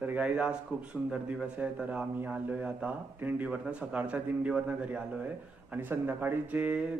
तर गाईज आज खूप सुंदर दिवस आहे. तर आम्ही आलो आहे आता दिंडीवरनं, सकाळच्या दिंडीवरनं घरी आलो आहे आणि संध्याकाळी जे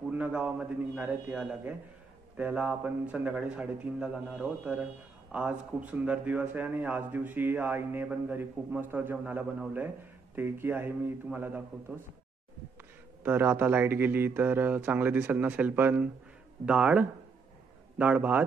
पूर्ण गावामध्ये निघणार आहे ते अलग आहे. त्याला आपण संध्याकाळी 3:30ला जाणार आहोत. तर आज खूप सुंदर दिवस आहे आणि आज दिवशी आईने पण घरी खूप मस्त जेवणाला बनवलं आहे. ते की आहे मी तुम्हाला दाखवतोच. तर आता लाईट गेली तर चांगलं दिसत नसेल, पण डाळ भात,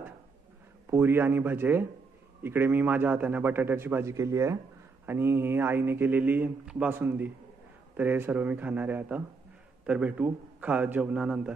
पुरी आणि भजे. इकडे मी माझ्या हाताने बटाट्याची भाजी केली आहे आणि ही आईने केलेली बासुंदी. तर हे सर्व मी खाणार आहे आता. तर भेटू जेवणानंतर.